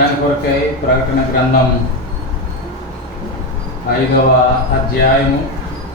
దాని కొరకై ప్రకటన గ్రంథం 5వ అధ్యాయము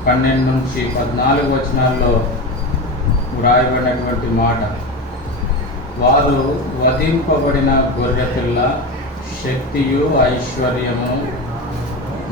12 నుంచి 14 వచనాల్లో వ్రాయబడినటువంటి మాట, వారు వధింపబడిన గొర్రెపిల్ల శక్తియు ఐశ్వర్యము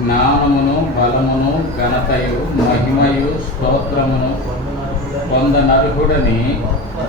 జ్ఞానమును బలమును ఘనతయు మహిమయు స్తోత్రమును పొందనర్హుడని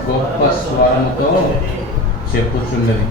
గొప్ప స్వరముతో చెప్పుచుండని.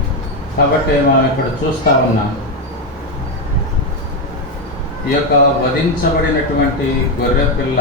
కాబట్టి మనం ఇక్కడ చూస్తూ ఉన్నాం, ఈ యొక్క వధించబడినటువంటి గొర్రెపిల్ల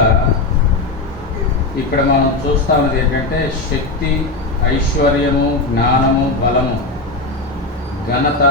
ఇక్కడ మనం చూస్తూ ఉన్నది ఏంటంటే శక్తి, ఐశ్వర్యము, జ్ఞానము, బలము, ఘనత,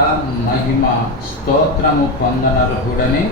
మహిమ, స్తోత్రము పొందనర్హుడని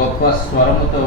గొప్ప స్వరముతో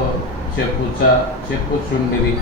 చెప్పుచుండిరి.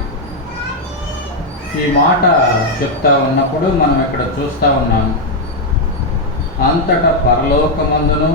ఈ మాట చెప్తా ఉన్నప్పుడు మనం ఇక్కడ చూస్తూ ఉన్నాం, అంతటా పరలోకమందును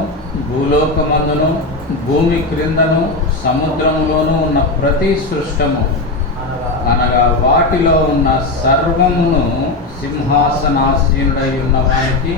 భూలోకమందును భూమి క్రిందను సముద్రములోనూ ఉన్న ప్రతి సృష్టము అనగా వాటిలో ఉన్న సర్వమును సింహాసనాసీనుడై ఉన్న వానికి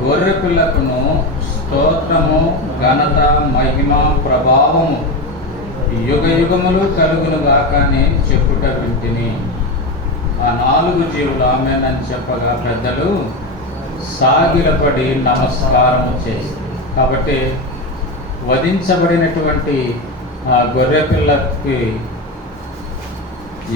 గొర్రెపిల్లకును స్తోత్రము, ఘనత, మహిమ, ప్రభావము యుగ యుగములు కలుగును గాకని చెప్పుట వింటిని. ఆ 4 జీవులు ఆమేనని చెప్పగా పెద్దలు సాగిలపడి నమస్కారము చేస్తారు. కాబట్టి వధించబడినటువంటి ఆ గొర్రెపిల్లకి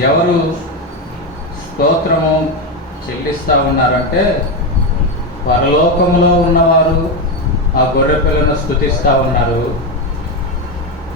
ఎవరు స్తోత్రము చెల్లిస్తూ ఉన్నారంటే, పరలోకములో ఉన్నవారు ఆ గొర్రెపిల్లను స్తుతిస్తూ ఉన్నారు,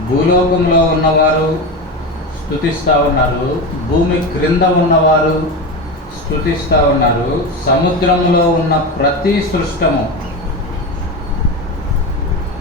భూలోకంలో ఉన్నవారు స్తుతిస్తూ ఉన్నారు, భూమి క్రింద ఉన్నవారు స్తుతిస్తూ ఉన్నారు, సముద్రంలో ఉన్న ప్రతి సృష్టము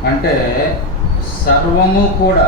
అంటే సర్వము కూడా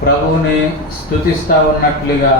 ప్రభువుని స్తుతిస్తూ ఉన్నట్లుగా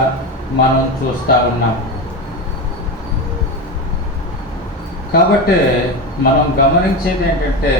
మనం చూస్తూ ఉన్నాం. కాబట్టి మనం గమనించేది ఏంటంటే,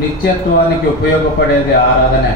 నిత్యత్వానికి ఉపయోగపడేది ఆరాధనే.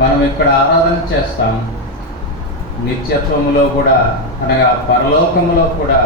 మనం ఇక్కడ ఆరాధన చేస్తాం, నిత్యత్వములో కూడా అనగా పరలోకములో కూడా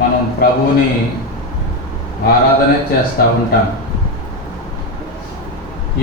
మనం ప్రభువుని ఆరాధన చేస్తూ ఉంటాం.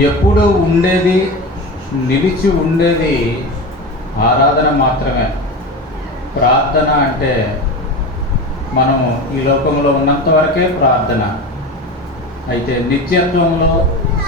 ఎప్పుడు ఉండేది, నిలిచి ఉండేది ఆరాధన మాత్రమే. ప్రార్థన అంటే మనము ఈ లోకంలో ఉన్నంత వరకే ప్రార్థన. అయితే నిత్యత్వంలో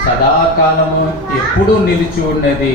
సదాకాలము ఎప్పుడూ నిలిచి ఉండేది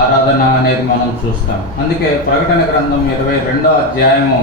ఆరాధన అనేది మనం చూస్తాం. అందుకే ప్రకటన గ్రంథం 22వ అధ్యాయము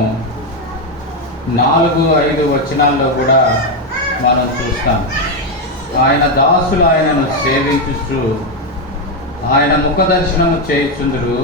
4-5 వచనాల్లో కూడా మనం చూస్తాం, ఆయన దాసులు ఆయనను సేవించుచు ఆయన ముఖ దర్శనము చేయుచుందురు,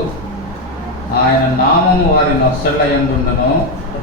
ఆయన నామము వారి నొసళ్ళ యందుండును,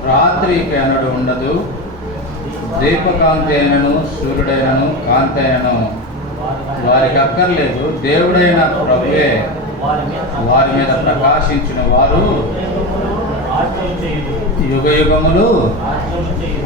రాత్రికి అనడు ఉండదు, దీపకాంతి అయినను సూర్యుడైనను కాంతి అయినను వారికి అక్కర్లేదు, దేవుడైన ప్రభువే వారి మీద ప్రకాశించిన వారు యుగ యుగములు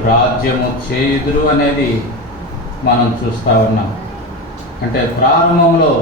రాజ్యము చేయుదురు అనేది మనం చూస్తూ ఉన్నాం. అంటే ప్రారంభంలో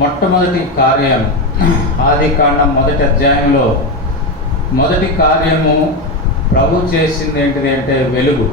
మొట్టమొదటి కార్యం, ఆదికాండం 1వ అధ్యాయంలో మొదటి కార్యము ప్రభు చేసింది ఏంటిది అంటే వెలుగు,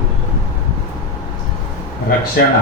రక్షణ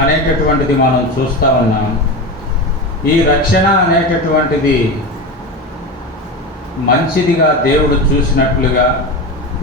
అనేటటువంటిది మనం చూస్తూ ఉన్నాం. ఈ రక్షణ అనేటటువంటిది మంచిదిగా దేవుడు చూసినట్లుగా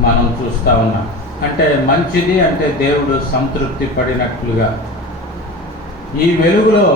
మనం చూస్తూ ఉన్నాం. అంటే మంచిది అంటే దేవుడు సంతృప్తి పడినట్లుగా. ఈ వెలుగులో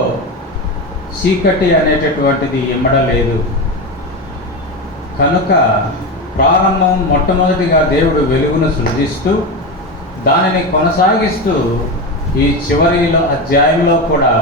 చీకటి అనేటటువంటిది ఇమ్మడలేదు కనుక ప్రారంభం మొట్టమొదటిగా దేవుడు వెలుగును సృజిస్తూ దానిని కొనసాగిస్తూ ఈ చివరిలో అధ్యాయంలో కూడా,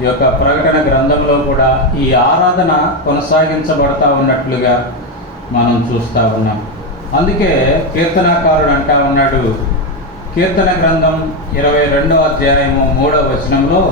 ఈ యొక్క ప్రకటన గ్రంథంలో కూడా ఈ ఆరాధన కొనసాగించబడతా ఉన్నట్లుగా మనం చూస్తూ ఉన్నాం. అందుకే కీర్తనాకారుడు అంటా ఉన్నాడు, కీర్తన గ్రంథం 22వ అధ్యాయము 3వ వచనంలో,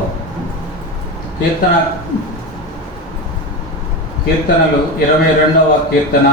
కీర్తనలు 22వ కీర్తన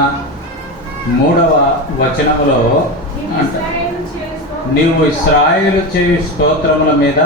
3వ వచనములో నీవు ఇశ్రాయేలు చేయు స్తోత్రముల మీద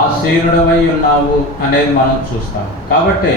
ఆసీనుడవై ఉన్నావు అనేది మనం చూస్తాం. కాబట్టి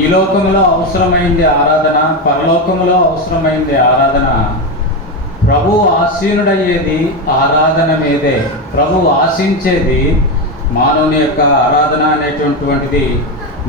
ఈ లోకములో అవసరమైంది ఆరాధన, పరలోకములో అవసరమైంది ఆరాధన. ప్రభువు ఆసీనుడయ్యేది ఆరాధన మీదే. ప్రభువు ఆశించేది మానవుని యొక్క ఆరాధన అనేటువంటిది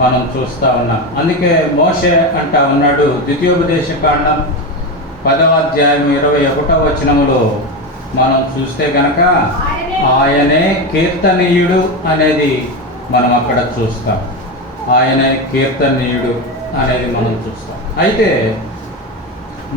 మనం చూస్తూ ఉన్నాం. అందుకే మోషే అంటా ఉన్నాడు, ద్వితీయోపదేశ కాండం 10వ అధ్యాయం 21వ వచనములో మనం చూస్తే కనుక ఆయనే కీర్తనీయుడు అనేది మనం అక్కడ చూస్తాం. ఆయనే కీర్తనీయుడు అనేది మనం చూస్తాం. అయితే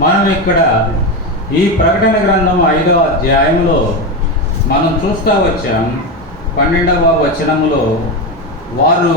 మనం ఇక్కడ ఈ ప్రకటన గ్రంథం 5వ అధ్యాయంలో మనం చూస్తూ వచ్చాం. 12వ వచనంలో వారు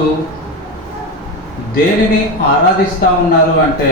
దేనిని ఆరాధిస్తూ ఉన్నారు అంటే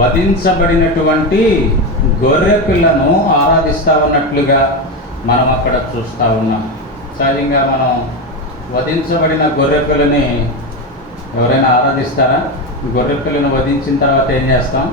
వధించబడినటువంటి గొర్రె పిల్లను ఆరాధిస్తూ ఉన్నట్లుగా మనం అక్కడ చూస్తూ ఉన్నాం. సహజంగా మనం వధించబడిన గొర్రె పిల్లని ఎవరైనా ఆరాధిస్తారా? గొర్రె పిల్లను వధించిన తర్వాత ఏం చేస్తాం?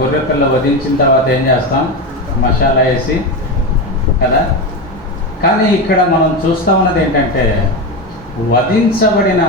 గొర్రె పిల్ల వధించిన తర్వాత ఏం చేస్తాం? మసాలా వేసి కదా. కానీ ఇక్కడ మనం చూస్తూ ఉన్నది ఏంటంటే వధించబడిన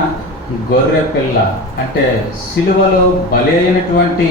గొర్రె పిల్ల అంటే సిలువలో బలి అయినటువంటి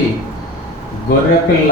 గొర్రె పిల్ల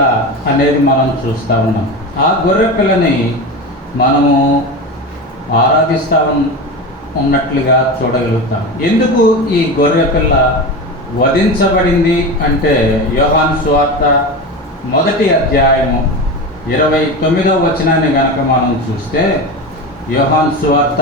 అనేది మనం చూస్తూ ఉన్నాం. ఆ గొర్రె పిల్లని మనము ఆరాధిస్తూ ఉన్నట్లుగా చూడగలుగుతాం. ఎందుకు ఈ గొర్రె పిల్ల వధించబడింది అంటే యోహాను సువార్త 1వ అధ్యాయము 29వ వచనాన్ని కనుక మనం చూస్తే, యోహాను సువార్త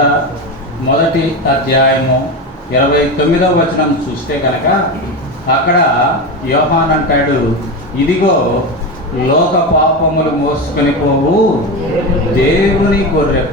1వ అధ్యాయము 29వ వచనం చూస్తే కనుక అక్కడ యోహాన్ అంటాడు, ఇదిగో లోక పాపములు మోసుకొని పోవు దేవుని గొర్రె.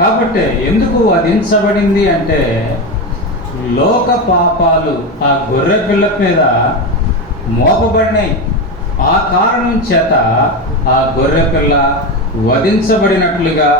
కాబట్టి ఎందుకు వధించబడింది అంటే లోక పాపాలు ఆ గొర్రె పిల్ల మీద మోపబడినాయి. ఆ కారణం చేత ఆ గొర్రె పిల్ల వధించబడినట్లుగా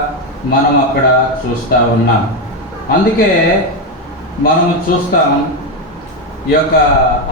మనం అక్కడ చూస్తూ ఉన్నాం. అందుకే మనము చూస్తాం ఈ యొక్క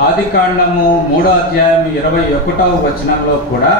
ఆదికాండము 3వ అధ్యాయం 21వ వచనంలో కూడా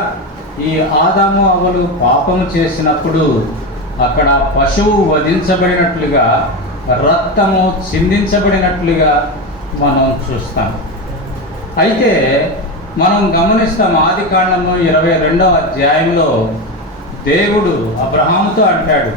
ఈ ఆదాము అవ్వలు పాపము చేసినప్పుడు అక్కడ పశువు వధించబడినట్లుగా, రక్తము చిందించబడినట్లుగా మనం చూస్తాం. అయితే మనం గమనిస్తాం ఆదికాండము 22వ అధ్యాయంలో దేవుడు అబ్రహాముతో అంటాడు,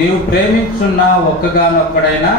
నీవు ప్రేమించున్న ఒక్కగానొక్కడైనా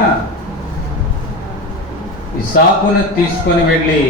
ఇస్సాకును తీసుకొని వెళ్ళి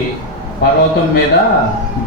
పర్వతం మీద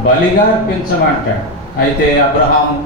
బలిగా అర్పించమంటాడు. అయితే అబ్రహాము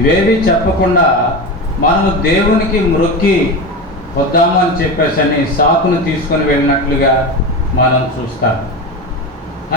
ఇవేవి చెప్పకుండా మనము దేవునికి మొక్కి వద్దాము అని చెప్పేసి అని ఇస్సాకును తీసుకొని వెళ్ళినట్లుగా మనం చూస్తాం.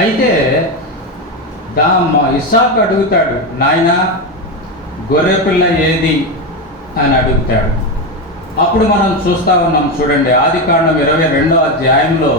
అయితే ఇస్సాకు అడుగుతాడు, నాయనా గొర్రెపిల్ల ఏది అని అడుగుతాడు. అప్పుడు మనం చూస్తూ ఉన్నాం, చూడండి ఆదికాండం 22వ అధ్యాయంలో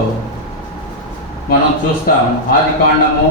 మనం చూస్తాం. ఆదికాండము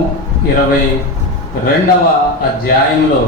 22వ అధ్యాయంలో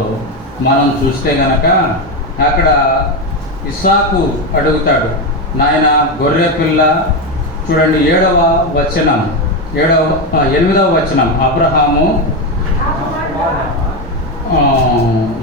మనం చూస్తే గనక అక్కడ ఇస్సాకు అడుగుతాడు, నాయన గొర్రె పిల్ల. చూడండి 8వ వచనం 8వ వచనం అబ్రహాము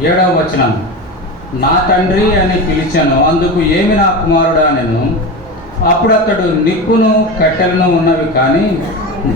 7వ వచనం, నా తండ్రి అని పిలిచాను, అందుకు ఏమి నా కుమారుడా నేను. అప్పుడు అతడు నిప్పును కట్టెలను ఉన్నవి కానీ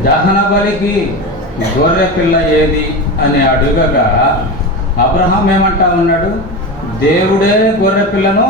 దహన బలికి గొర్రె పిల్ల ఏది అని అడుగగా అబ్రహాం ఏమంటా ఉన్నాడు, దేవుడే గొర్రె పిల్లను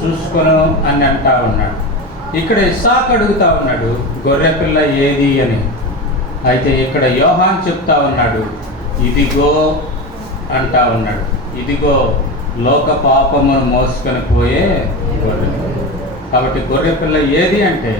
చూసుకొను అని అంటా ఉన్నాడు. ఇక్కడ ఇస్సాకు అడుగుతా ఉన్నాడు గొర్రె పిల్ల ఏది అని. అయితే ఇక్కడ యోహాన్ చెప్తా ఉన్నాడు, ఇదిగో అంటా ఉన్నాడు, ఇదిగో లోక పాపమును మోసుకొని పోయే గొర్రె. కాబట్టి గొర్రె పిల్ల ఏది అంటే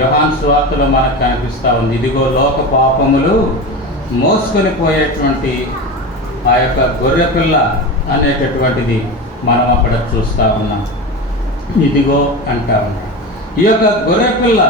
యోహాను సువార్తలో మనకు కనిపిస్తూ ఉంది, ఇదిగో లోక పాపములు మోసుకొని పోయేటువంటి ఆ యొక్క గొర్రె పిల్ల అనేటటువంటిది మనం అక్కడ చూస్తూ ఉన్నాం. ఇదిగో అంటా ఉన్నాడు. ఈ యొక్క గొర్రె పిల్ల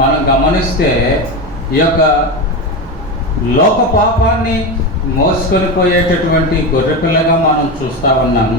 మనం గమనిస్తే ఈ యొక్క లోక పాపాన్ని మోసుకొని పోయేటటువంటి గొర్రెపిల్లగా మనం చూస్తూ ఉన్నాం.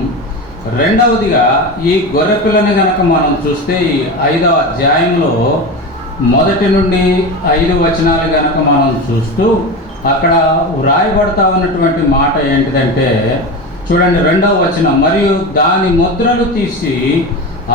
రెండవదిగా ఈ గొర్రెపిల్లని కనుక మనం చూస్తే ఈ 5వ అధ్యాయంలో 1 నుండి 5 వచనాలు కనుక మనం చూస్తూ అక్కడ వ్రాయబడతా ఉన్నటువంటి మాట ఏంటిదంటే చూడండి 2వ వచనం, మరియు దాని ముద్రలు తీసి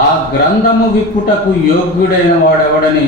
ఆ గ్రంథము విప్పుటకు యోగ్యుడైన వాడెవడని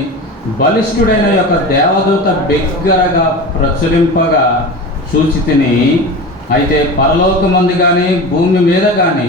బలిష్ఠుడైన యొక్క దేవదూత బిగ్గరగా ప్రచురింపగా చూచితిని. అయితే పరలోకమందు కానీ భూమి మీద కానీ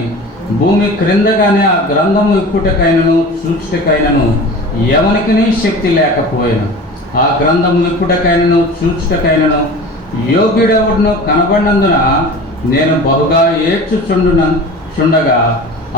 భూమి క్రింద కానీ ఆ గ్రంథము విప్పుటకైనను చూచుటకైనను ఎవనికిని శక్తి లేకపోయిన. ఆ గ్రంథము విప్పుటకైనను చూచుటకైనను యోగ్యుడెవడును కనబడినందున నేను బహుగా ఏడ్చుచుండగా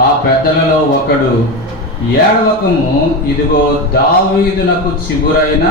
ఆ పెద్దలలో ఒకడు, ఏడవకము, ఇదిగో దావీదునకు చిగురైన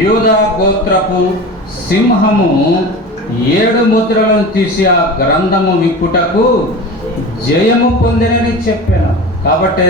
యూదా గోత్రపు సింహము 7 ముద్రలను తీసి ఆ గ్రంథము విప్పుటకు జయము పొందినని చెప్పాను. కాబట్టి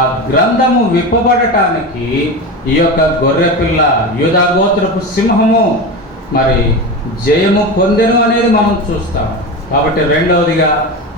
ఆ గ్రంథము విప్పబడటానికి ఈ యొక్క గొర్రెపిల్ల యూదా గోత్రపు సింహము మరి జయము పొందెను అనేది మనం చూస్తాం. కాబట్టి రెండవదిగా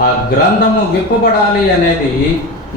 ఆ గ్రంథము విప్పబడాలి అనేది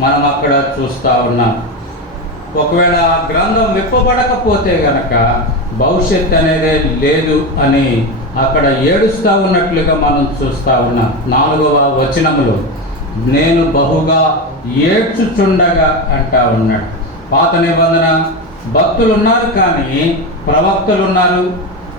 మనం అక్కడ చూస్తూ ఉన్నాం. ఒకవేళ ఆ గ్రంథం విప్పబడకపోతే గనక భవిష్యత్ అనేది లేదు అని అక్కడ ఏడుస్తూ ఉన్నట్లుగా మనం చూస్తూ ఉన్నాం. 4వ వచనములో నేను బహుగా ఏడ్చుచుండగా అంటా ఉన్నాడు. పాత నిబంధన భక్తులు ఉన్నారు, కానీ ప్రవక్తలు ఉన్నారు,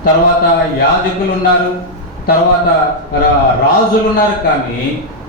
తర్వాత యాజకులు ఉన్నారు, తర్వాత రాజులు ఉన్నారు, కానీ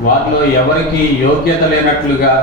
వారిలో ఎవరికి యోగ్యత లేనట్లుగా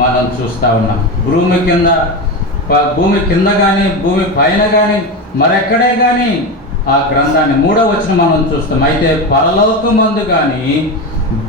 మనం చూస్తూ ఉన్నాం. భూమి కింద కానీ భూమి పైన కానీ మరెక్కడే కానీ ఆ గ్రంథాన్ని 3వ వచనం మనం చూస్తాం. అయితే పరలోకమందు కానీ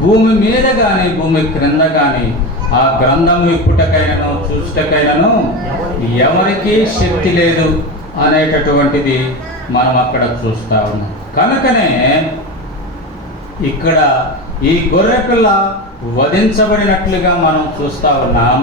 భూమి మీద కానీ భూమి క్రింద కానీ ఆ గ్రంథం విప్పుటకైనను చూచుటకైనను ఎవరికి శక్తి లేదు అనేటటువంటిది మనం అక్కడ చూస్తూ ఉన్నాం. కనుకనే ఇక్కడ ఈ గొర్రెపిల్ల వధించబడినట్లుగా మనం చూస్తూ ఉన్నాం,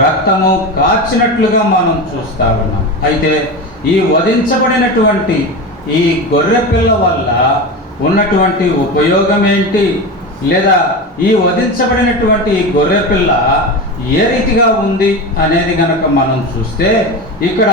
రక్తము కార్చినట్లుగా మనం చూస్తూ ఉన్నాం. అయితే ఈ వధించబడినటువంటి ఈ గొర్రెపిల్ల వల్ల ఉన్నటువంటి ఉపయోగం ఏంటి, లేదా ఈ వధించబడినటువంటి ఈ గొర్రెపిల్ల ఏ రీతిగా ఉంది అనేది గనక మనం చూస్తే, ఇక్కడ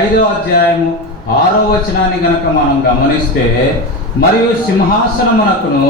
5వ అధ్యాయము 6వ వచనాన్ని గనక మనం గమనిస్తే, మరియు సింహాసనమునకును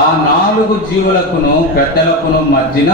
ఆ 4 జీవులకును పెద్దలకును మధ్యన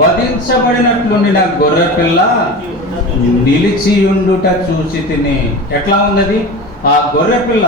వధించబడినట్లుండిన గొర్రెపిల్ల నిలిచియుండుట చూచితిని. ఎట్లా ఉన్నది? ఆ గొర్రెపిల్ల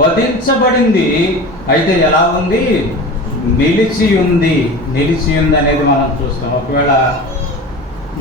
వధించబడింది, అయితే ఎలా ఉంది? నిలిచి ఉంది అనేది మనం చూస్తాం. ఒకవేళ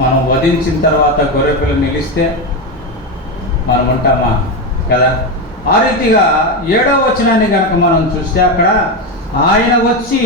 మనం వధించిన తర్వాత గొర్రెపిల్ల నిలిస్తే మనం ఉంటామా కదా? ఆ రీతిగా 7వ వచనాన్ని కనుక మనం చూస్తే, అక్కడ ఆయన వచ్చి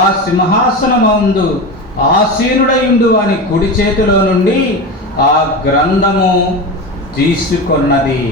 ఆ సింహాసనమందు ఆసీనుడయుండు అని కుడి చేతిలో నుండి ఆ గ్రంథము తీసుకొన్నది.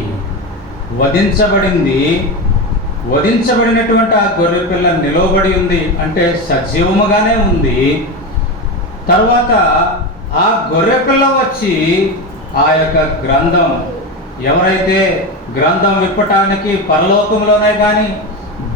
వధించబడినటువంటి ఆ గొర్రెపిల్ల నిలవబడి ఉంది, అంటే సజీవముగానే ఉంది. తర్వాత ఆ గొర్రెపిల్ల వచ్చి ఆ యొక్క గ్రంథం, ఎవరైతే గ్రంథం విప్పటానికి పరలోకంలోనే కానీ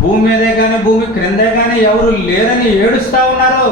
భూమి మీదే కానీ భూమి క్రిందే కానీ ఎవరు లేరని ఏడుస్తూ ఉన్నారో,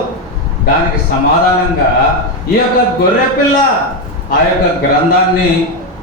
దానికి సమాధానంగా ఈ యొక్క గొర్రెపిల్ల ఆ యొక్క గ్రంథాన్ని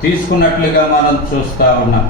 తీసుకున్నట్లుగా మనం చూస్తూ ఉన్నాం.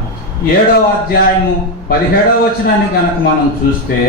7వ అధ్యాయము 17వ వచనాన్ని కనుక మనం చూస్తే,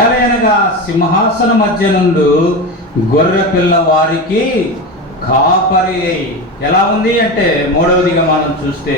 ఏలయనగా సింహాసన మధ్య నుండి గొర్రెపిల్ల వారికి కాపరి ఎలా ఉంది అంటే, 3వదిగా మనం చూస్తే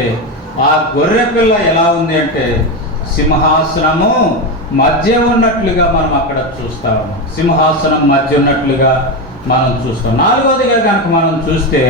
ఆ గొర్రెపిల్ల ఎలా ఉంది అంటే సింహాసనము మధ్య ఉన్నట్లుగా మనం అక్కడ చూస్తాము. సింహాసనం మధ్య ఉన్నట్లుగా మనం చూస్తాం. 4వదిగా కనుక మనం చూస్తే,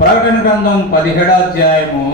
ప్రకటన గ్రంథం 17వ అధ్యాయము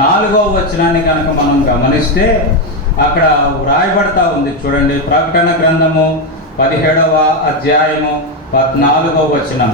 4వ వచనాన్ని కనుక మనం గమనిస్తే, అక్కడ వ్రాయబడతా ఉంది చూడండి. ప్రకటన గ్రంథము 17వ అధ్యాయము 14వ వచనం,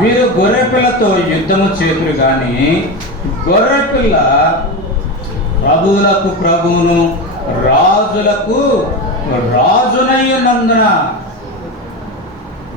వీరు గొర్రెపిల్లతో యుద్ధము చేతులు కానీ గొర్రెపిల్ల ప్రభువులకు ప్రభువును రాజులకు రాజునయ్యున్నందున.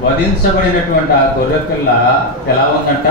వధించబడినటువంటి ఆ గొర్రెపిల్ల ఎలా ఉందంట?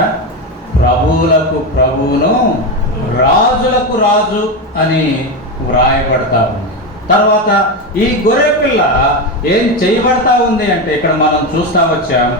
ప్రభువులకు ప్రభువును రాజులకు రాజు అని వ్రాయబడతా ఉంది. తర్వాత ఈ గొర్రెపిల్ల ఏం చేయబడతా ఉంది అంటే, ఇక్కడ మనం చూస్తా వచ్చాం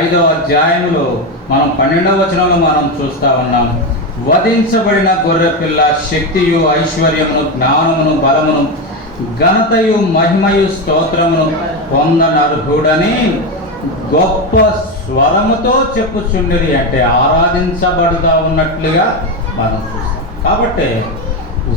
5వ అధ్యాయంలో మనం 12వ వచనంలో మనం చూస్తా ఉన్నాం. వధించబడిన గొర్రెపిల్ల శక్తియు ఐశ్వర్యమును జ్ఞానమును బలమును ఘనతయు మహిమయు స్తోత్రమును పొందనర్హుడని గొప్ప స్వరముతో చెప్పుచుండిరి అంటే ఆరాధించబడుతూ ఉన్నట్లుగా మనం చూస్తాం. కాబట్టి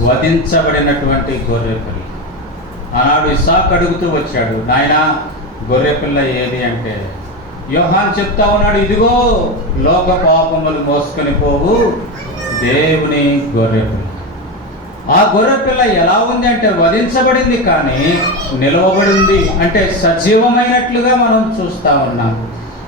వధించబడినటువంటి గొర్రెపిల్ల. ఆనాడు ఇస్సాకు అడుగుతూ వచ్చాడు, నాయనా గొర్రెపిల్ల ఏది అంటే యోహాను చెప్తా ఉన్నాడు, ఇదిగో లోక పాపములు మోసుకొని పోవు దేవుని గొర్రెపిల్ల. ఆ గొర్రెపిల్ల ఎలా ఉంది అంటే వధించబడింది కానీ నిలవబడింది, అంటే సజీవమైనట్లుగా మనం చూస్తూ ఉన్నాం.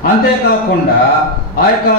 అంతేకాకుండా ఆ యొక్క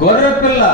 గొర్రెపిల్ల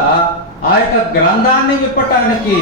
ఆ యొక్క గ్రంథాన్ని విప్పటానికి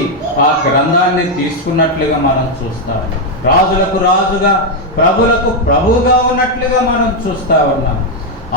ఆ గ్రంథాన్ని తీసుకున్నట్లుగా మనం చూస్తాం. రాజులకు రాజుగా ప్రభులకు ప్రభువుగా ఉన్నట్లుగా మనం చూస్తూ ఉన్నాం.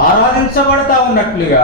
ఆరాధించబడతా ఉన్నట్లుగా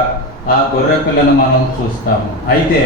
ఆ గొర్రెపిల్లను మనం చూస్తాము. అయితే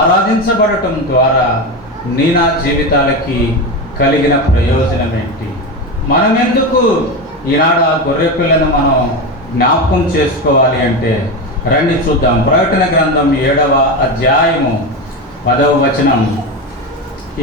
ఆరాధించబడటం ద్వారా నా జీవితాలకి కలిగిన ప్రయోజనం ఏంటి? మనం ఎందుకు ఈనాడు ఆ గొర్రెపిల్లను మనం జ్ఞాపకం చేసుకోవాలి అంటే రండి చూద్దాం. ప్రకటన గ్రంథం 7వ అధ్యాయము 10వ వచనం.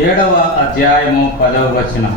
7వ అధ్యాయము 10వ వచనం.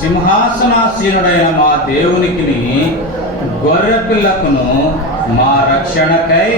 సింహాసనాసీనుడైన మా దేవునికి గొర్రెపిల్లకును మా రక్షణకై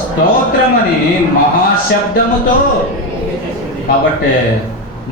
స్తోత్రమని మహాశబ్దముతో. కాబట్టి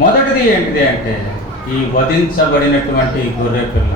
మొదటిది ఏంటిది అంటే ఈ వధించబడినటువంటి గొర్రెపిల్ల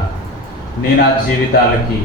నా జీవితాలకి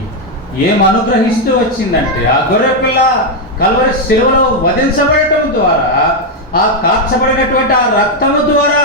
ఏం అనుగ్రహిస్తూ వచ్చిందంటే ఆ గొర్రెపిల్ల కల్వరి శిలువలో వధించబడటం ద్వారా ఆ కార్చబడినటువంటి ఆ రక్తము ద్వారా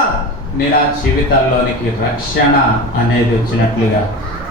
నా జీవితాల్లోనికి రక్షణ అనేది వచ్చినట్లుగా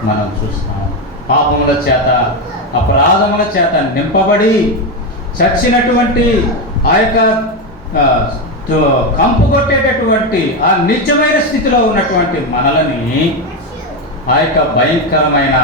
మనం చూస్తాం. పాపముల చేత అపరాధముల చేత నింపబడి చచ్చినటువంటి ఆ యొక్క కంపు కొట్టేటటువంటి ఆ నిజమైన స్థితిలో ఉన్నటువంటి మనలని ఆ యొక్క భయంకరమైన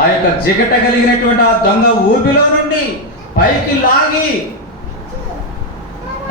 ఆ యొక్క జిగట కలిగినటువంటి ఆ దొంగ ఊపిలో నుండి పైకి లాగి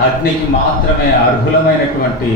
అగ్నికి మాత్రమే అర్హులమైనటువంటి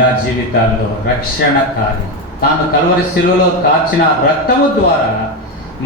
నా జీవితాల్లో రక్షణ కార్యం తాను కల్వరి శిలువలో కార్చిన రక్తము ద్వారా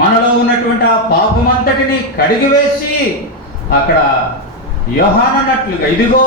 మనలో ఉన్నటువంటి ఆ పాపమంతటిని కడిగివేసి అక్కడ యోహాను అన్నట్లుగా ఇదిగో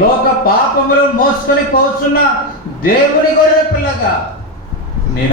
లోక పాపములు మోసుకొని పోతున్న దేవుని గొర్రె పిల్లగా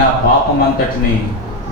ఆ పాపమంతటిని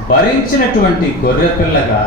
భరించినటువంటి గొర్రె పిల్లగా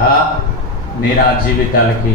ఆ జీవితాలకి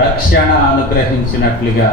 రక్షణ అనుగ్రహించినట్లుగా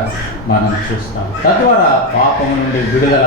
మనం చూస్తాం. తద్వారా పాపము నుండి విడుదల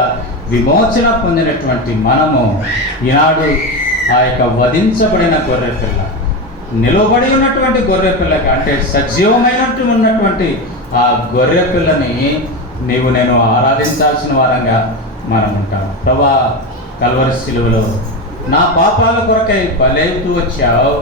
విమోచన పొందినటువంటి మనము ఈనాడు ఆ యొక్క వధించబడిన గొర్రెపిల్ల నిలవబడి ఉన్నటువంటి గొర్రెపిల్లకి అంటే సజీవమైనట్టు ఉన్నటువంటి ఆ గొర్రెపిల్లని నేను ఆరాధించాల్సిన వారంగా మనం ఉంటాం. ప్రభా కల్వరి శిలువలో నా పాపాల కొరకై బలవుతూ వచ్చావు,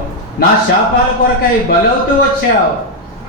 నా శాపాల కొరకై బలవుతూ వచ్చావు.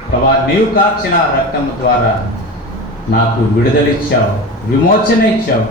ప్రభా నీవు కార్చిన రక్తము ద్వారా నాకు విడుదలిచ్చావు, విమోచన ఇచ్చావు,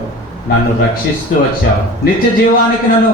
నన్ను రక్షిస్తూ వచ్చావు, నిత్య జీవానికి నన్ను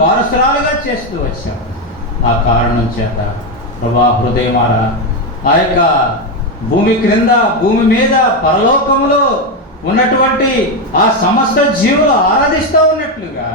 వారసురాలుగా చేస్తూ వచ్చావు. ఆ కారణం చేత ప్రభా హృదయమారా ఆ యొక్క భూమి క్రింద భూమి మీద పరలోకములో ఉన్నటువంటి ఆ సమస్త జీవులు ఆరాధిస్తూ ఉన్నట్లుగా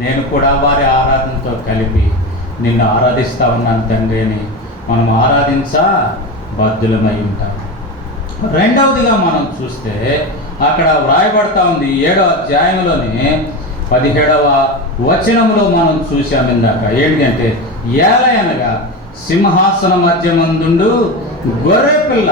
నేను కూడా వారి ఆరాధనతో కలిపి నిన్ను ఆరాధిస్తూ ఉన్నాను తండ్రి అని మనం ఆరాధించబద్ధులమై ఉంటాం. రెండవదిగా మనం చూస్తే అక్కడ వ్రాయబడతా ఉంది 7వ అధ్యాయంలోని 17వ వచనంలో మనం చూసాం ఇందాక. ఏంటంటే ఏలయనగా సింహాసన మధ్యమందుండు గొర్రెపిల్ల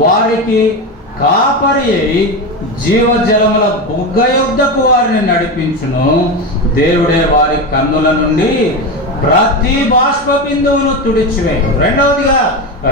వారికి కాపరి అయి జీవజలముల బుగ్గ యొద్దకు వారిని నడిపించును. దేవుడే వారి కన్నుల నుండి ప్రతి బాష్ప బిందువును తుడిచివేయు. రెండవదిగా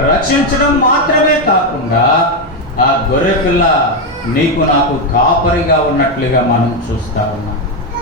రక్షించడం మాత్రమే కాకుండా ఆ గొర్రెపిల్ల నీకు నాకు కాపరిగా ఉన్నట్లుగా మనం చూస్తా ఉన్నాం.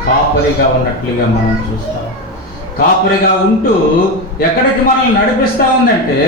కాపరిగా ఉన్నట్లుగా మనం చూస్తాం. కాపరిగా ఉంటూ ఎక్కడికి మనల్ని నడిపిస్తూ ఉందంటే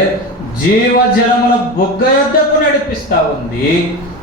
జీవజలముల బుగ్గ యొద్దకు నడిపిస్తూ ఉంది.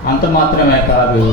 అంత మాత్రమే కాదు,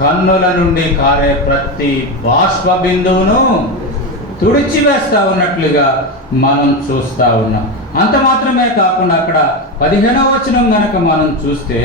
కన్నుల నుండి కారే ప్రతి బాష్ప బిందువును తుడిచివేస్తా ఉన్నట్లుగా మనం చూస్తూ ఉన్నాం. అంత మాత్రమే కాకుండా అక్కడ 15వ వచనం గనక మనం చూస్తే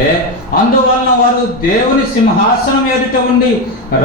అందువలన వారు దేవుని సింహాసనం ఎదుట ఉండి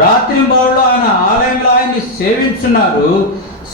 రాత్రింబవళ్ళు ఆయన ఆలయంలో ఆయన్ని సేవించున్నారు.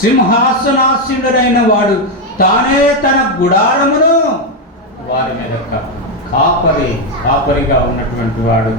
సింహాసనాసీనుడైన వాడు తానే తన గుడారమును వారి మీద కాపరిగా ఉన్నటువంటి వాడు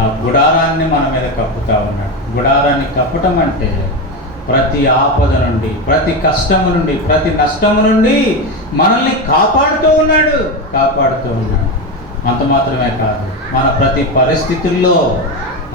ఆ గుడారాన్ని మన మీద కప్పుతా ఉన్నాడు. గుడారాన్ని కప్పటం అంటే ప్రతి ఆపద నుండి, ప్రతి కష్టము నుండి, ప్రతి నష్టము నుండి మనల్ని కాపాడుతూ ఉన్నాడు. అంత మాత్రమే కాదు, మన ప్రతి పరిస్థితుల్లో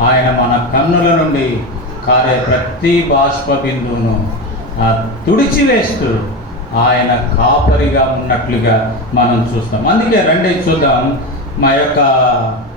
ఆయన మన కన్నుల నుండి కారే ప్రతి బాష్ప బిందువును తుడిచివేస్తూ ఆయన కాపరిగా ఉన్నట్లుగా మనం చూస్తాం. అందుకే రండి చూద్దాం, మా యొక్క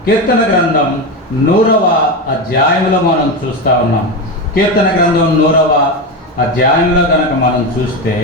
కీర్తన గ్రంథం 100వ అధ్యాయంలో మనం చూస్తూ ఉన్నాం. కీర్తన గ్రంథం 100వ అధ్యాయంలో కనుక మనం చూస్తే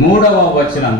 3వ వచనం,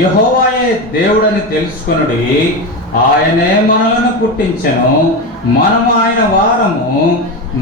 యెహోవాయే దేవుడని తెలుసుకొనుడి, ఆయనే మనలను పుట్టించెను, మనము ఆయన వారము,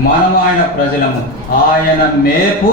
మనము ఆయన ప్రజలము, ఆయన మేపు.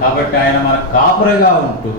కాబట్టి ఆయన మన కాపురగా ఉంటూ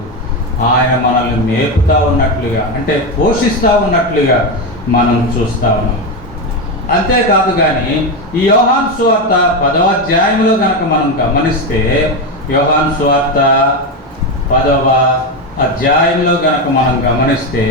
ఆయన మనల్ని మేపుతా ఉన్నట్లుగా, అంటే పోషిస్తూ ఉన్నట్లుగా మనం చూస్తా ఉన్నాం. అంతేకాదు కానీ ఈ యోహాను సువార్త 10వ అధ్యాయంలో కనుక మనం గమనిస్తే, యోహాను సువార్త 10వ అధ్యాయంలో కనుక మనం గమనిస్తే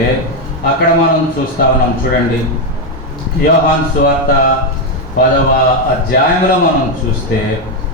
అక్కడ మనం చూస్తా ఉన్నాం. చూడండి, యోహాను సువార్త 10వ అధ్యాయంలో మనం చూస్తే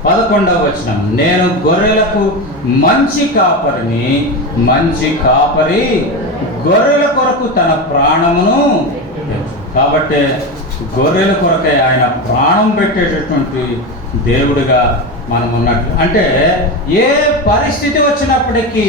11వ వచనం, నేను గొర్రెలకు మంచి కాపరిని, మంచి కాపరి గొర్రెల కొరకు తన ప్రాణమును. కాబట్టి గొర్రెల కొరకై ఆయన ప్రాణం పెట్టేటటువంటి దేవుడిగా మనం ఉన్నట్లు. అంటే ఏ పరిస్థితి వచ్చినప్పటికీ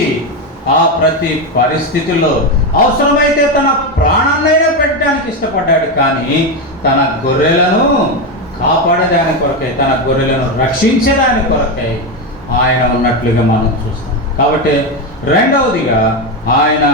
ఆ ప్రతి పరిస్థితిలో అవసరమైతే తన ప్రాణాన్నైనా పెట్టడానికి ఇష్టపడ్డాడు, కానీ తన గొర్రెలను కాపాడేదాని కొరకై, తన గొర్రెలను రక్షించేదాని కొరకై ఆయన ఉన్నట్లుగా మనం చూస్తాం. కాబట్టి రెండవదిగా ఆయన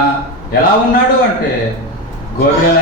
ఎలా ఉన్నాడు అంటే గొర్రెల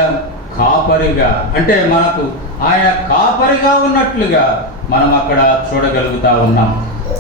కాపరిగా, అంటే మనకు ఆయన కాపరిగా ఉన్నట్లుగా మనం అక్కడ చూడగలుగుతా ఉన్నాం.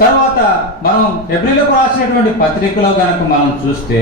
తర్వాత మనం హెబ్రీయులకు రాసినటువంటి పత్రికలో కనుక మనం చూస్తే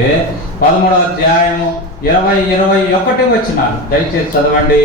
13వ అధ్యాయము 20-21 వచనాలు దయచేసి చదవండి.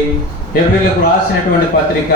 హెబ్రీయులకు రాసినటువంటి పత్రిక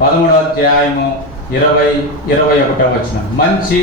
13వ అధ్యాయము 20-21 వచనం, మంచి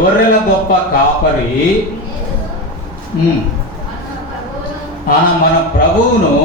గొర్రెల గొప్ప కాపరి మన ప్రభువును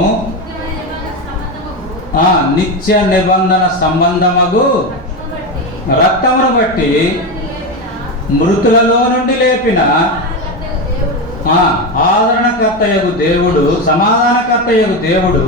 నిత్య నిబంధన సంబంధమగు రక్తమును బట్టి మృతులలో నుండి లేపిన ఆదరణకర్తయగు దేవుడు, సమాధానకర్తయగు దేవుడు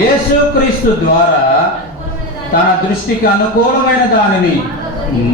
యేసుక్రీస్తు ద్వారా తన దృష్టికి అనుకూలమైన దానిని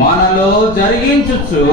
మనలో జరిగించుచు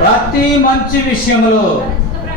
ప్రతి మంచి విషయంలో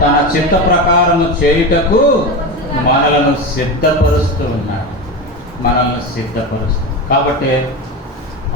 తన చిత్త ప్రకారము చేయుటకు మనలను సిద్ధపరుస్తూ ఉన్నాడు. కాబట్టి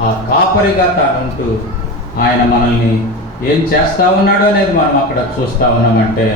ఆ కాపరిగా తానుంటూ ఆయన మనల్ని ఏం చేస్తూ ఉన్నాడు అనేది మనం అక్కడ చూస్తూ ఉన్నామంటే,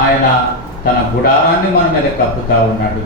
ఆయన తన గుడారాన్ని మన మీద కప్పుతూ ఉన్నాడు.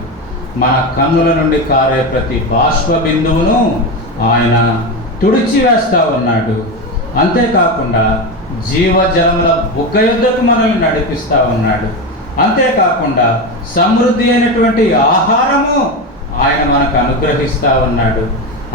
మన కన్నుల నుండి కారే ప్రతి బాష్ప బిందువును ఆయన తుడిచివేస్తూ ఉన్నాడు. అంతేకాకుండా జీవజలముల బుగ్గ యొద్దకు మనల్ని నడిపిస్తూ ఉన్నాడు. అంతేకాకుండా సమృద్ధి అయినటువంటి ఆహారము ఆయన మనకు అనుగ్రహిస్తూ ఉన్నాడు.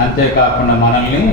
అంతేకాకుండా మనల్ని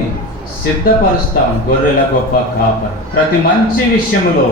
సిద్ధపరుస్తూ గొర్రెల గొప్ప కాపరి. ప్రతి మంచి విషయములో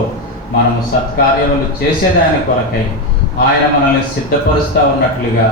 మనము సత్కార్యములు చేసేదాని కొరకై ఆయన మనల్ని సిద్ధపరుస్తూ ఉన్నట్లుగా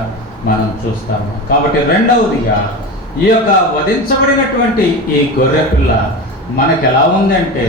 మనం చూస్తాము. కాబట్టి రెండవదిగా ఈ యొక్క వధించబడినటువంటి ఈ గొర్రె పిల్ల మనకు ఎలా ఉందంటే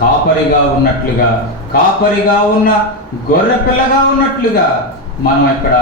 కాపరిగా ఉన్నట్లుగా, కాపరిగా ఉన్న గొర్రె పిల్లగా ఉన్నట్లుగా మనం ఇక్కడ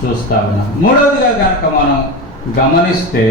చూస్తా ఉన్నాం. మూడవదిగా గనక మనం గమనిస్తే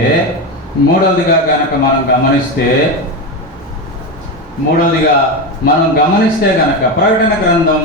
గనక ప్రకటన గ్రంథం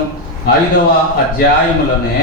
5వ అధ్యాయములోనే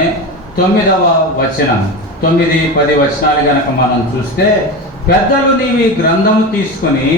9వ వచనం, 9-10 వచనాలు గనక మనం చూస్తే, పెద్దలు నీవి గ్రంథము తీసుకుని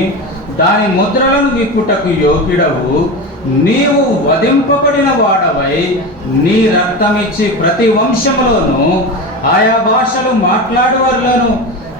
దాని ముద్రలను విప్పుటకు యోగ్యుడవు, నీవు వధింపబడిన వాడవై నీ రక్తమిచ్చి ప్రతి వంశములోను ఆయా భాషలు మాట్లాడేవారిలోను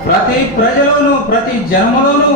ప్రతి ప్రజలోను ప్రతి జన్మలోను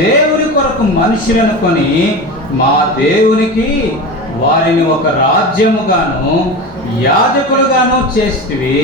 దేవుని కొరకు మనుషులను కొని మా దేవునికి వారిని ఒక రాజ్యముగాను యాజకులుగాను చేస్తివి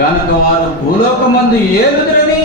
గనుక వారు భూలోకమందు ఏలుదురని.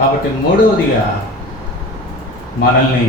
కాబట్టి మూడవదిగా మనల్ని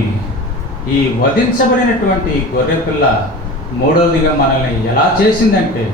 ఈ వధించబడినటువంటి గొర్రెపిల్ల మూడవదిగా మనల్ని ఎలా చేసిందంటే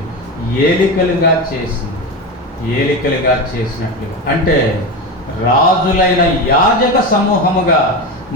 ఏలికలుగా చేసినట్లుగా. అంటే రాజులైన యాజక సమూహముగా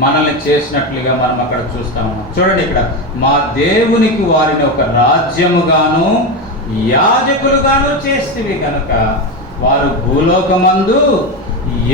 మనల్ని చేసినట్లుగా మనం అక్కడ చూస్తా ఉన్నాం. చూడండి, ఇక్కడ మా దేవునికి వారిని ఒక రాజ్యముగాను యాజకులుగాను చేస్తేవి కనుక వారు భూలోకమందు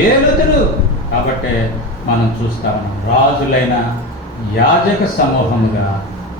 ఏలుదురు. కాబట్టి మనం చూస్తా ఉన్నాం, రాజులైన యాజక సమూహముగా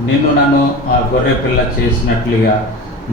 నిన్ను నన్ను ఆ గొర్రెపిల్ల చేసినట్లుగా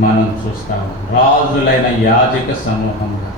మనం చూస్తాము. రాజులైన యాజక సమూహముగా.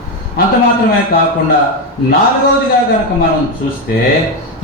అంత మాత్రమే కాకుండా 4వదిగా కనుక మనం చూస్తే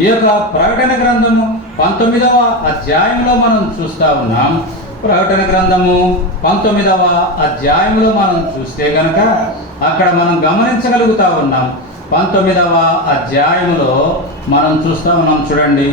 ఈ యొక్క ప్రకటన గ్రంథము 19వ అధ్యాయంలో మనం చూస్తూ ఉన్నాం. ప్రకటన గ్రంథము 19వ అధ్యాయంలో మనం చూస్తే కనుక అక్కడ మనం గమనించగలుగుతా ఉన్నాం. 19వ అధ్యాయంలో మనం చూస్తూ ఉన్నాం. చూడండి,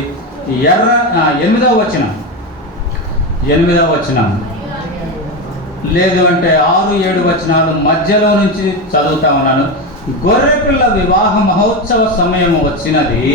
8వ వచనం లేదు అంటే 6-7 వచనాలు మధ్యలో నుంచి చదువుతా ఉన్నాను. గొర్రెపిల్ల వివాహ మహోత్సవ సమయం వచ్చినది,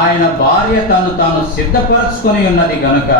ఆయన భార్య తాను సిద్ధపరచుకొని ఉన్నది కనుక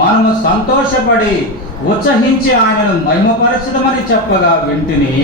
మనము సంతోషపడి ఉత్సహించి ఆయనను మహిమపరచదమని చెప్పగా వింటిని.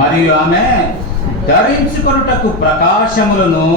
మరియు ఆమె ధరించుకొనుటకు ప్రకాశములను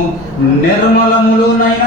నిర్మలములునైన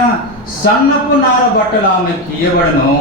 సన్నపు నార బట్టలు ఆమెకి ఇయ్యబడును,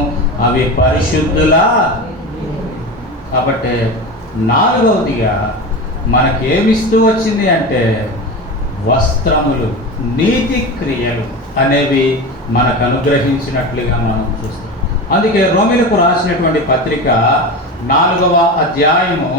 అవి పరిశుద్ధులా. కాబట్టి 4వదిగా మనకేమిస్తూ వచ్చింది అంటే వస్త్రములు, నీతి క్రియలు అనేవి మనకు అనుగ్రహించినట్లుగా మనం చూస్తాం. అందుకే రోమీయులకు రాసినటువంటి పత్రిక 4వ అధ్యాయము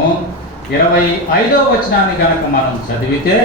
25వ వచనాన్ని కనుక మనం చదివితే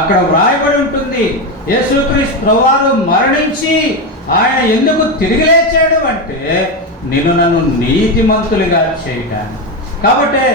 అక్కడ వ్రాయబడి ఉంటుంది, యేసుక్రీస్తు ప్రభువారు మరణించి ఆయన ఎందుకు తిరిగి లేచాడు అంటే నిన్ను నన్ను నీతిమంతులుగా చేయటానికి. కాబట్టి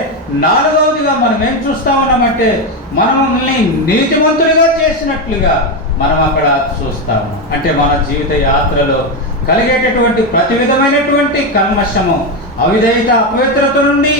4వదిగా మనం ఏం చూస్తా ఉన్నామంటే మనల్ని నీతిమంతులుగా చేసినట్లుగా మనం అక్కడ చూస్తా ఉన్నాం. అంటే మన జీవిత యాత్రలో కలిగేటటువంటి ప్రతి విధమైనటువంటి కల్మషము, అవిధేయత, అపవిత్రత నుండి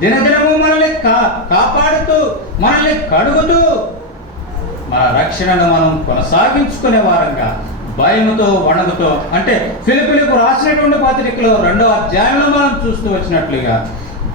దినదినము మనల్ని కాపాడుతూ, మనల్ని కడుగుతూ మన రక్షణను మనం కొనసాగించుకునే వారంగా భయముతో, వణుకుతో, అంటే ఫిలిప్పీయులకు రాసినటువంటి పత్రికలో 2వ అధ్యాయంలో మనం చూస్తూ వచ్చినట్లుగా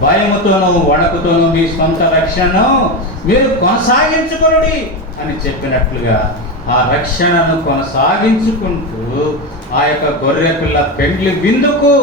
భయముతోనూ వణుకుతోనూ మీ సొంత రక్షణను మీరు కొనసాగించుకొనుడి అని చెప్పినట్లుగా ఆ రక్షణను కొనసాగించుకుంటూ ఆ యొక్క గొర్రెపిల్ల పెండ్లి విందుకు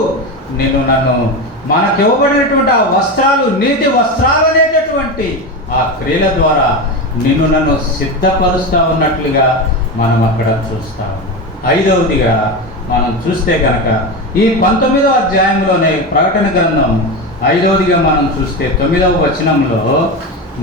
నేను నన్ను మనకు ఇవ్వబడినటువంటి ఆ వస్త్రాలు, నీతి వస్త్రాలు అనేటటువంటి ఆ క్రియల ద్వారా నిన్ను నన్ను సిద్ధపరుస్తూ ఉన్నట్లుగా మనం అక్కడ చూస్తాము. 5వదిగా మనం చూస్తే కనుక ఈ 19వ అధ్యాయంలోనే ప్రకటన గ్రంథం 5వదిగా మనం చూస్తే 9వ వచనంలో,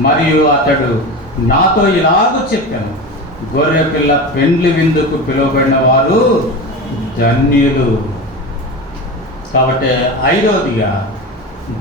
మరియు అతడు నాతో ఇలాగూ చెప్పాను, గొర్రెపిల్ల పెండ్లి విందుకు పిలువబడిన వారు ధన్యులు. కాబట్టి 5వదిగా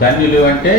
ధన్యులు అంటే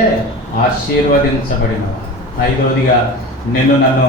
ఆశీర్వదించబడినవారు. 5వదిగా నిన్ను నన్ను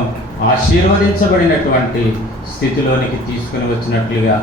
ఆశీర్వదించబడినటువంటి స్థితిలోనికి తీసుకుని వచ్చినట్లుగా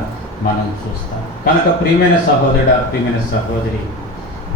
మనం చూస్తాం. కనుక ప్రియమైన సహోదరుడా, ప్రియమైన సహోదరి,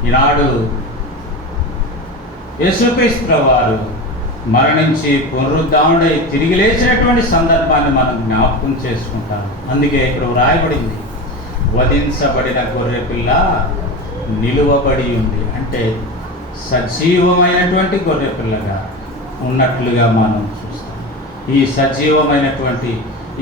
ఈనాడు యేసుక్రీస్తు వారు మరణించి పునరుద్ధానుడై తిరిగి లేచినటువంటి సందర్భాన్ని మనం జ్ఞాపకం చేసుకుంటాం. అందుకే ఇక్కడ వ్రాయబడింది, వధించబడిన గొర్రెపిల్ల నిలువబడి ఉంది. అంటే సజీవమైనటువంటి గొర్రెపిల్లగా ఉన్నట్లుగా మనం చూస్తాం. ఈ సజీవమైనటువంటి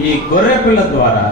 ఈ గొర్రెపిల్ల ద్వారా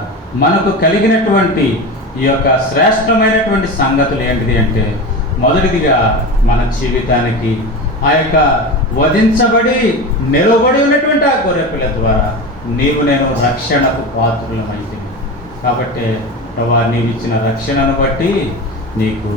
మనకు కలిగినటువంటి ఈ యొక్క శ్రేష్టమైనటువంటి సంగతులు ఏంటిది అంటే, మొదటిదిగా మన జీవితానికి ఆ యొక్క వధించబడి నిలబడి ఉన్నటువంటి ఆ గొర్రెపిల్ల ద్వారా నేను రక్షణకు పాత్రులమైంది. కాబట్టి ప్రభువా, నీవు ఇచ్చిన రక్షణను బట్టి నీకు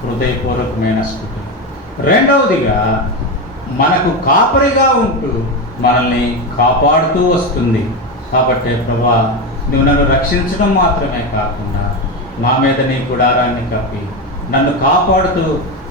హృదయపూర్వకమైన స్తుతులు. 2వదిగా మనకు కాపరిగా ఉంటూ మనల్ని కాపాడుతూ వస్తుంది. కాబట్టి ప్రభువా, నువ్వు నన్ను రక్షించడం మాత్రమే కాకుండా నా మీద నీ గుడారాన్ని కప్పి నన్ను కాపాడుతూ,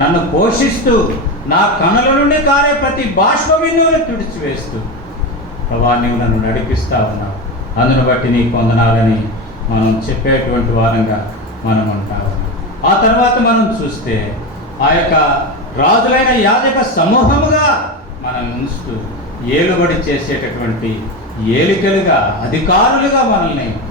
నన్ను పోషిస్తూ, నా కనుల నుండి కారే ప్రతి బాష్పబిందువును తుడిచివేస్తూ ప్రభువా నీవు నన్ను నడిపిస్తా ఉన్నావు. అందును బట్టి నీకు వందనాలని మనం చెప్పేటువంటి వారంగా మనం ఉంటాము. ఆ తర్వాత మనం చూస్తే ఆ యొక్క రాజులైన యాజక సమూహముగా మనం ఉంచుతూ ఏలుబడి చేసేటటువంటి ఏలికలుగా, అధికారులుగా మనల్ని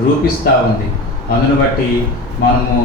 రూపిస్తూ ఉంది. అందును బట్టి మనము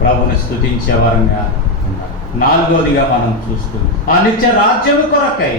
ప్రభుని స్తుతించే వారంగా ఉన్నాం. 4వదిగా మనం చూస్తూ ఆ నిత్య రాజ్యము కొరకై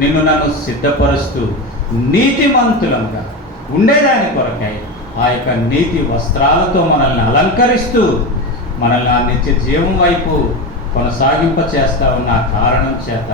నిన్ను నన్ను సిద్ధపరుస్తూ నీతిమంతులంగా ఉండేదాని కొరకై ఆ యొక్క నీతి వస్త్రాలతో మనల్ని అలంకరిస్తూ మనల్ని ఆ నిత్య జీవం వైపు కొనసాగింప చేస్తా ఉన్న ఆ కారణం చేత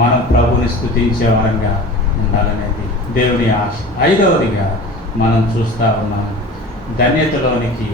మనం ప్రభుని స్తుతించే వరంగా ఉండాలనేది దేవుని ఆశ. 5వదిగా మనం చూస్తూ ఉన్నాం ధన్యతలోనికి,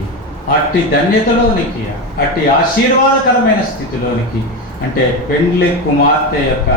అట్టి ధన్యతలోనికి, అట్టి ఆశీర్వాదకరమైన స్థితిలోనికి, అంటే పెండ్లి కుమార్తె యొక్క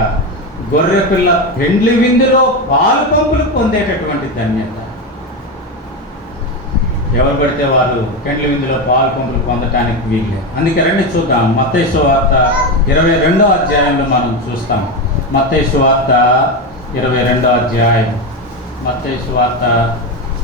గొర్రెపిల్ల పెండ్లి విందులో పాలు పంపులు పొందేటటువంటి ధన్యత. ఎవరు పడితే వారు పెండ్లి విందులో పాలు పంపులు పొందటానికి వీళ్ళే. అందుకే రండి చూద్దాం. మత్తయి సువార్త 22వ అధ్యాయంలో మనం చూస్తాం. మత్తయి సువార్త 22వ అధ్యాయం, మత్తయి సువార్త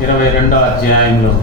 22వ అధ్యాయంలో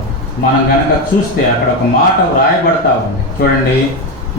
మనం కనుక చూస్తే అక్కడ ఒక మాట వ్రాయబడతా ఉంది. చూడండి,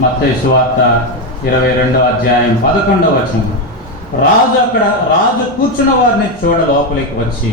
మత్తయి సువార్త 22వ అధ్యాయం 11వ వచనంలో రాజు కూర్చున్న వారిని చూడ లోపలికి వచ్చి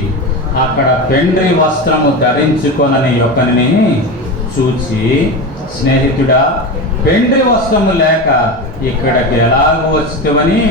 అక్కడ పెండ్లి వస్త్రము ధరించుకొనని ఒకరిని చూచి, స్నేహితుడా, పెండ్లి వస్త్రము లేక ఇక్కడికి ఎలాగో వచ్చుతావని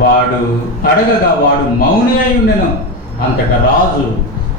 వాడు అడగగా వాడు మౌని అయి ఉండెను. అంతటా రాజు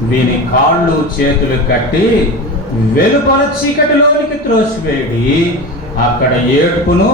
వీని కాళ్ళు చేతులు కట్టి వెలుపల చీకటిలోనికి త్రోసివేడి అక్కడ ఏడ్పును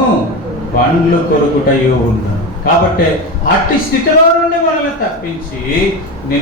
పండ్లు కొరుకుటయు ఉన్నాడు. కాబట్టి అట్టి స్థితిలో నుండి మనల్ని తప్పించి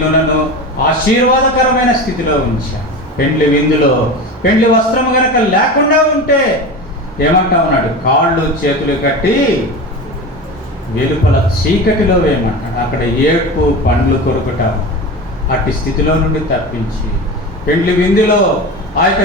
నన్ను ఆశీర్వాదకరమైన స్థితిలో ఉంచాను. పెండ్లి విందులో పెండ్లి వస్త్రం కనుక లేకుండా ఉంటే ఏమంటా ఉన్నాడు? కాళ్ళు చేతులు కట్టి వెలుపల చీకటిలో వేయమంటాడు. అక్కడ ఏడ్పు పండ్లు కొరుకుట. అట్టి స్థితిలో నుండి తప్పించి పెండ్లి విందులో ఆ యొక్క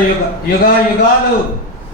యుగాలు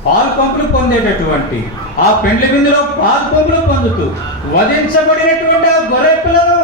పాలు పంపులు పొందేటటువంటి ఆ పెండ్లి విందులో పాలు పంపులు పొందుతూ వధించబడినటువంటి ఆ గొర్రెపిల్లను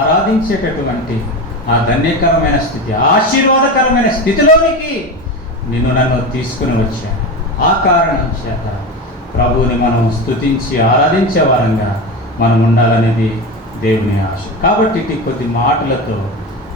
ఆరాధించేటటువంటి ఆ ధన్యకరమైన స్థితి, ఆశీర్వాదకరమైన స్థితిలోనికి నన్ను తీసుకుని వచ్చాను. ఆ కారణం చేత ప్రభువుని మనం స్తుతించి ఆరాధించే వారంగా మనం ఉండాలనేది దేవుని ఆశ. కాబట్టి కొద్ది మాటలతో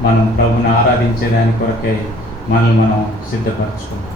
మనం ప్రభుని ఆరాధించేదాని కొరకై మనల్ని మనం సిద్ధపరచుకుందాం.